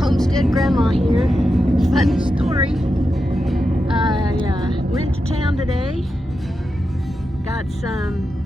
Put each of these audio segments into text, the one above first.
Homestead Grandma here. Funny story. I went to town today, got some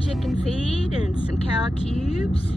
chicken feed and some cow cubes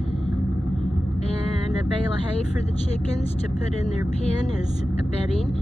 and a bale of hay for the chickens to put in their pen as a bedding.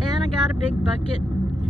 And I got a big bucket,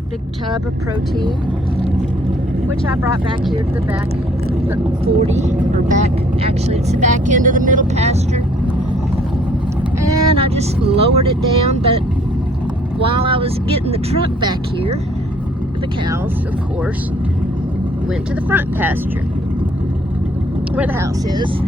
big tub of protein, which I brought back here to the back 40, or back, actually it's the back end of the middle pasture. And I just lowered it down, but while I was getting the truck back here, the cows, of course, went to the front pasture, where the house is.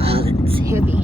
Oh, that's heavy. I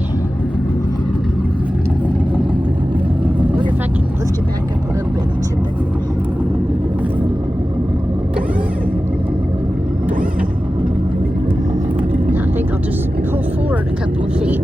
wonder if I can lift it back up a little bit and tip it. I think I'll just pull forward a couple of feet.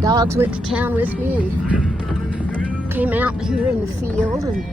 Dogs went to town with me and came out here in the field, and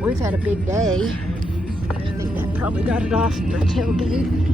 we've had a big day. I think that probably got it off my tailgate.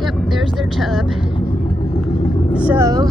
Yep, there's their tub. So,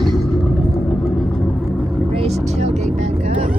raise the tailgate back up.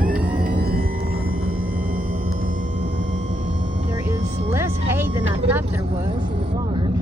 There is less hay than I thought there was in the barn.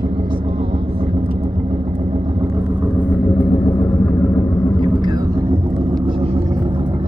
Turn this off. There we go.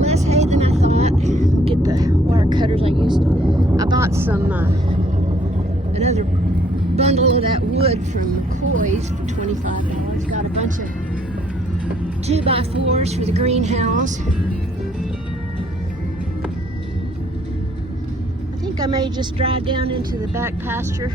Less hay than I thought. Get the wire cutters I used. I bought some another bundle of that wood from McCoy's for $25. Got a bunch of 2x4s for the greenhouse. I think I may just drive down into the back pasture.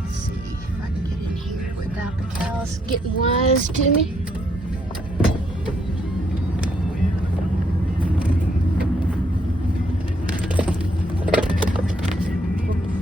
Let's see if I can get in here without the cows getting wise to me.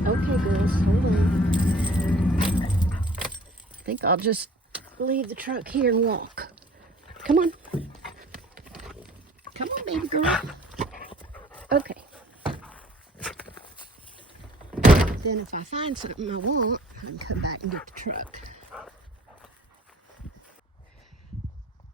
Okay, girls, hold on. I think I'll just leave the truck here and walk. Come on. Come on, baby girl. Okay. Then if I find something I want, I can come back and get the truck.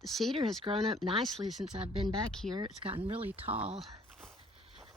The cedar has grown up nicely since I've been back here. It's gotten really tall.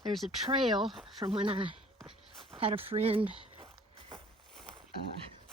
There's a trail from when I had a friend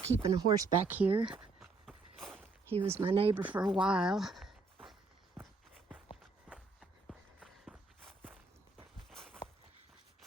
keeping a horse back here. He was my neighbor for a while.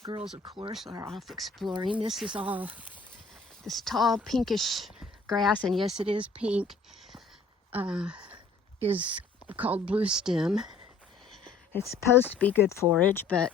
Girls, of course, are off exploring. This is all this tall pinkish grass, and yes, it is pink, is called blue stem. It's supposed to be good forage, but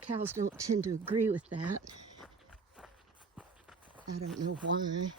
cows don't tend to agree with that. I don't know why.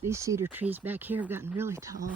These cedar trees back here have gotten really tall.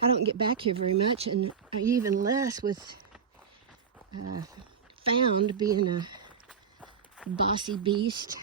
I don't get back here very much, and even less with Found being a bossy beast,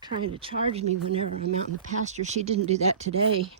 trying to charge me whenever I'm out in the pasture. She didn't do that today,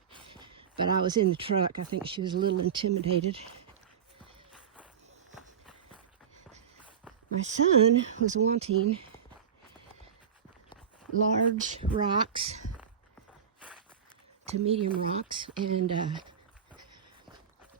but I was in the truck. I think she was a little intimidated. My son was wanting large rocks to medium rocks, and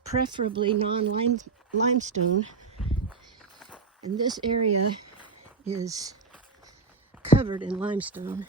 preferably non-limestone. And this area is covered in limestone.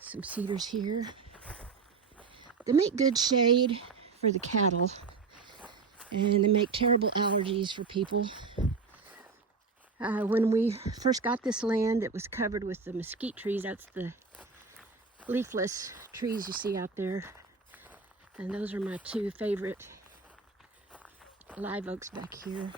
Some cedars here. They make good shade for the cattle, and they make terrible allergies for people. When we first got this land, it was covered with the mesquite trees. That's the leafless trees you see out there. And those are my two favorite live oaks back here.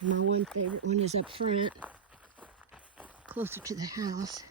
My one favorite one is up front, closer to the house.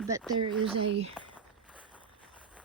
But there is a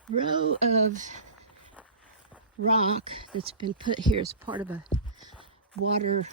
row of rock that's been put here as part of a water,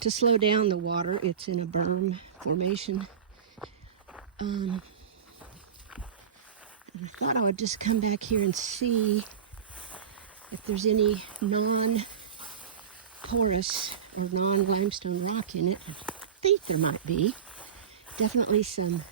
to slow down the water. It's in a berm formation. But I thought I would just come back here and see if there's any non-porous or non-limestone rock in it. I think there might be. Definitely some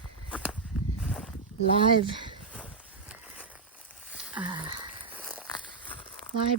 live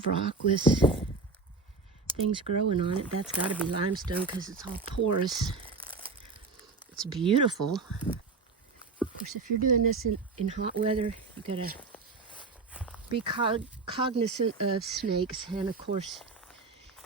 rock with things growing on it. That's got to be limestone because it's all porous. It's beautiful. Of course, if you're doing this in hot weather, you gotta be cognizant of snakes, and of course,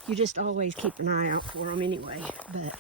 you just always keep an eye out for them anyway. But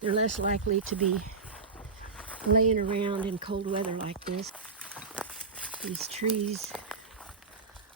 they're less likely to be laying around in cold weather like this. These trees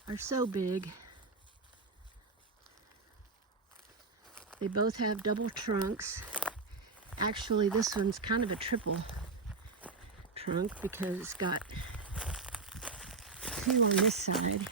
are so big. They both have double trunks. Actually, this one's kind of a triple trunk because it's got two on this side.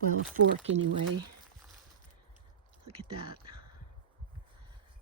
Well, a fork anyway. Look at that.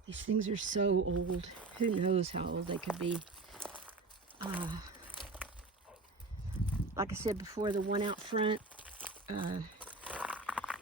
These things are so old. Who knows how old they could be. Like I said before, the one out front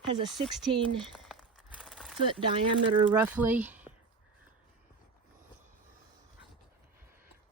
has a 16-foot diameter roughly.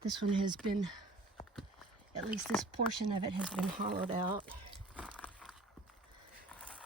This one has been, at least this portion of it has been hollowed out.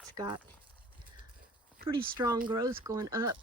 It's got pretty strong growth going up.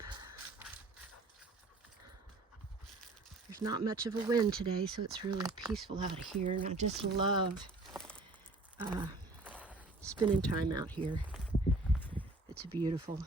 There's not much of a wind today, so it's really peaceful out here, and I just love spending time out here. It's beautiful.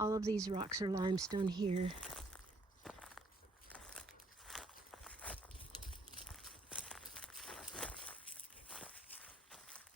All of these rocks are limestone here.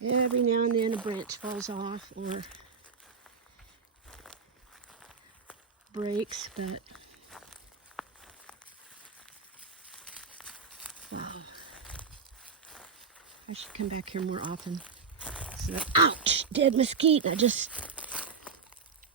Every now and then a branch falls off or breaks, but wow. I should come back here more often. So, ouch! Dead mesquite. I just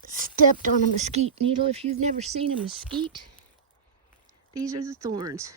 stepped on a mesquite needle. If you've never seen a mesquite, these are the thorns.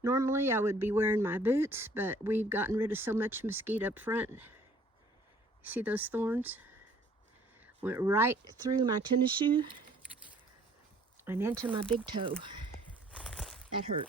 Normally I would be wearing my boots, but we've gotten rid of so much mesquite up front. See those thorns? Went right through my tennis shoe and into my big toe. That hurt.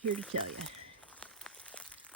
Here to tell you.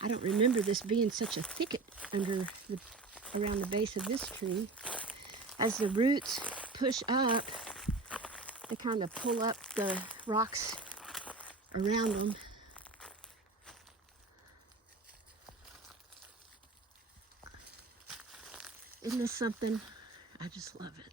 I don't remember this being such a thicket around the base of this tree. As the roots push up, they kind of pull up the rocks around them. Isn't this something? I just love it.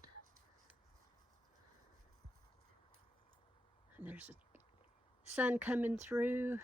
And there's the sun coming through.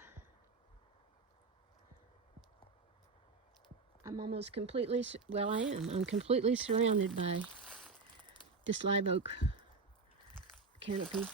I'm almost completely, well, I am. I'm completely surrounded by this live oak canopy.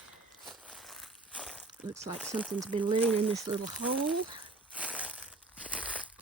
Looks like something's been living in this little hole.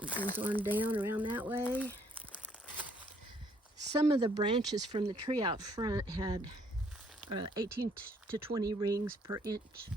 It goes on down around that way. Some of the branches from the tree out front had 18 to 20 rings per inch.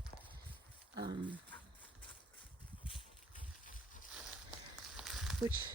Which,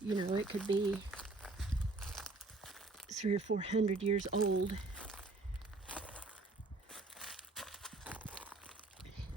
you know, it could be 300 or 400 years old.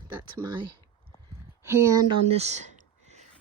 That's my hand on this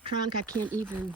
trunk. I can't even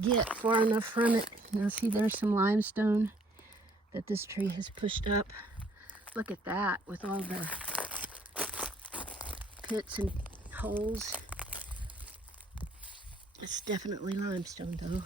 get far enough from it. Now see, there's some limestone that this tree has pushed up. Look at that with all the pits and holes. It's definitely limestone though.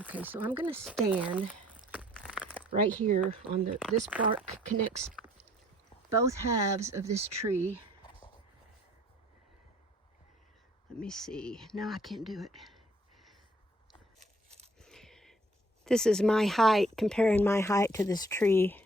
Okay, so I'm gonna stand right here on this bark connects both halves of this tree. Let me see. No, I can't do it. This is my height, comparing my height to this tree.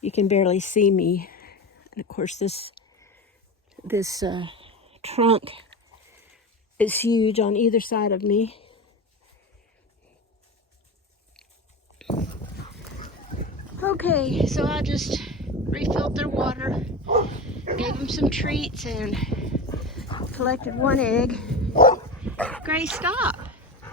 You can barely see me. And of course this trunk is huge on either side of me. Okay, so I just refilled their water, gave them some treats, and collected one egg. Grace, stop.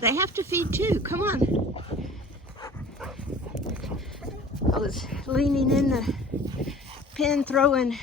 They have to feed too. Come on. I was leaning in the pen throwing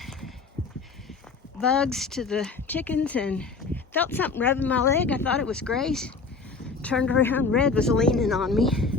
bugs to the chickens and felt something rubbing my leg. I thought it was Grace. Turned around, Red was leaning on me.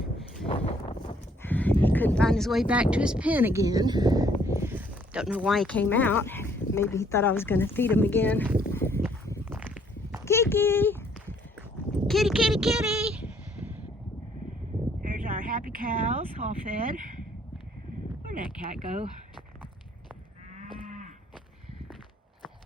He couldn't find his way back to his pen again. Don't know why he came out. Maybe he thought I was going to feed him again. Kiki! Kitty, kitty, kitty! There's our happy cows, all fed. Where'd that cat go?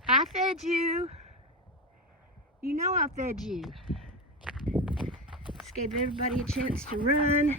I fed you. You know I fed you. Just gave everybody a chance to run.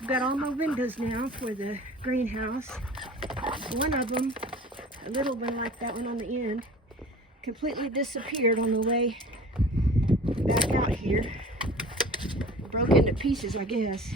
I've got all my windows now for the greenhouse. One of them, a little one like that one on the end, completely disappeared on the way back out here. Broke into pieces, I guess.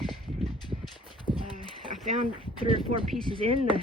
I found 3 or 4 pieces in the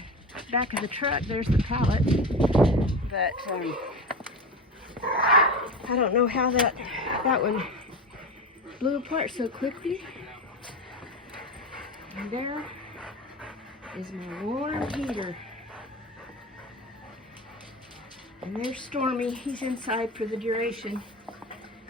back of the truck. There's the pallet. But I don't know how that one blew apart so quickly. And there is my warm heater. And there's Stormy. He's inside for the duration.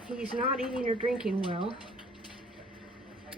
He's not eating or drinking well.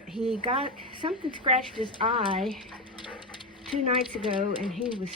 He got something scratched his eye 2 nights ago, and he was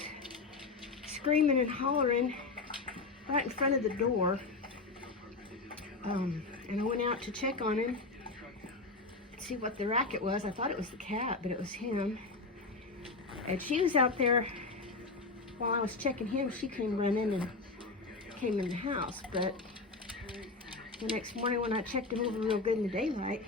screaming and hollering right in front of the door. And I went out to check on him, see what the racket was. I thought it was the cat, but it was him. And she was out there while I was checking him. She came running and came in the house. But the next morning when I checked him over real good in the daylight,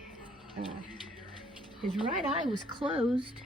his right eye was closed,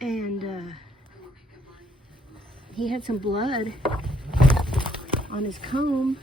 and he had some blood on his comb.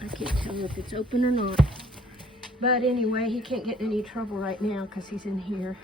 I can't tell if it's open or not. But anyway, he can't get in any trouble right now because he's in here.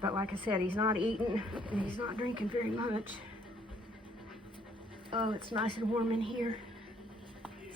But like I said, he's not eating and he's not drinking very much. Oh, it's nice and warm in here.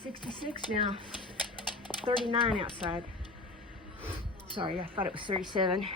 66 now. 39 outside. Sorry, I thought it was 37.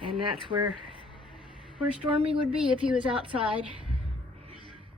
And that's where Stormy would be if he was outside.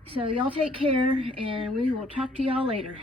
So y'all take care, and we will talk to y'all later.